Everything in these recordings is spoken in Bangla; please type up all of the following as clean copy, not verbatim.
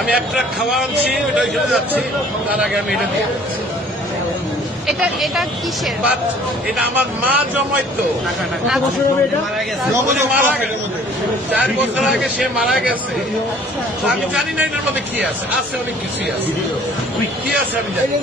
আমি এক ট্রাক খাওয়া আনছি, ওটা ওইখানে যাচ্ছি, তার আগে আমি এটা দিয়ে এটা কিসের? এটা আমার মা জমাইতো, মারা গেছে 4 বছর আগে, সে মারা গেছে। আমি জানি না এটার মধ্যে কি আছে, আছে অনেক কিছুই আছে, কি আছে আমি জানি।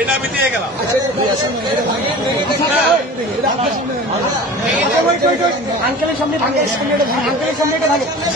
এটা আমি দিয়ে গেলাম।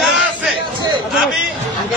যা আছে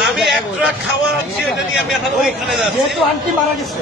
আমি এক ট্রাক খাওয়া আনছি, এটা নিয়ে আমি এখন ওইখানে যাচ্ছি। আন্টি মারা গেছে,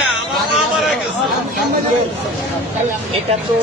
না আমার মা মারা গেছে। এটা তো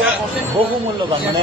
বহু মূল্যবান, মানে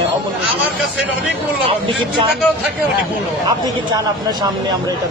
আমার কাছে এটা অনেক মূল্যবান, টাকাও থাকে অনেক মূল্যবান। আপনি কি চান আপনার সামনে আমরা এটা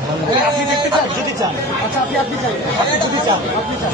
আপনি দেখতে চান? যদি চান, আচ্ছা আপনি চাই, আপনি যদি চান, আপনি চান,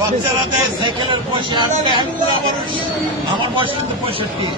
বাচ্চারা দেয় সাইকেলের পয়সা, আমার বয়স কিন্তু 65।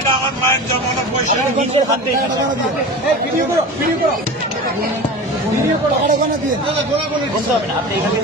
এটা আমার মায়ের জমানো পয়সা, নিজের হাতে বলতে হবে না, আপনি এখানে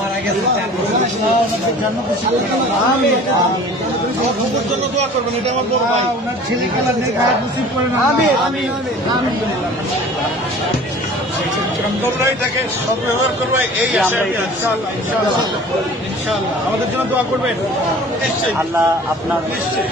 মারা গেছে। জন্য দোয়া করবেন, এটা আমার বড় ভাই। ছেলে খেলার তোমরাই তাকে সদ্ব্যবহার করবে, এই আশা আমি আছি। ইনশাআল্লাহ আমাদের জন্য দোয়া করবেন। নিশ্চয়ই আল্লাহ আপনার নিশ্চয়ই।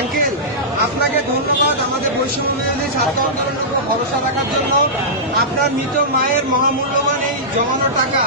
আঙ্কেল, আপনাকে ধন্যবাদ আমাদের বৈষম্য বিরোধী ছাত্র আন্দোলনের উপর ভরসা রাখার জন্য। আপনার মৃত মায়ের মহামূল্যবান এই জমানো টাকা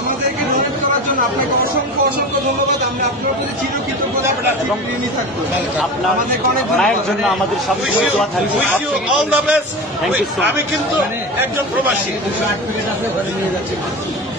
আমাদেরকে ডোনেট করার জন্য আপনাকে অসংখ্য অসংখ্য ধন্যবাদ। আমরা আপনার প্রতি চিরকৃতজ্ঞতা ঋণী থাকবো। আপনার মায়ের জন্য আমাদের সবসময় দোয়া থাকবে। Wish you all the best. Thank you so much. আমি কিন্তু একজন প্রবাসী,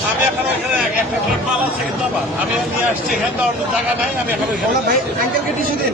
আমি এখন ওইখানে একটা ট্রাক মাল আছে, কিন্তু আমি নিয়ে আসছি, এখানে তো অন্য জায়গা নাই, আমি এখন ওইখানে। ভাই আঙ্কেলকে টিস্যু দিন।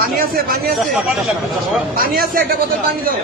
পানি আছে, পানি আছে, পানি আছে, একটা বোতল পানি দাও।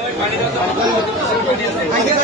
আঙ্কেল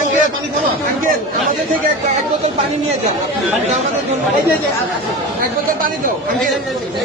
আঙ্কেল আমাদের থেকে এক বোতল পানি নিয়ে যাও। আমাদের জন্য এক বোতল পানি দাও আঙ্কেল,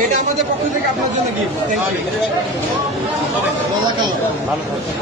এটা আমাদের পক্ষ থেকে আপনার জন্য গিফট।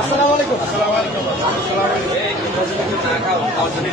আসসালামু আলাইকুম।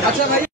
আচ্ছা ভাই।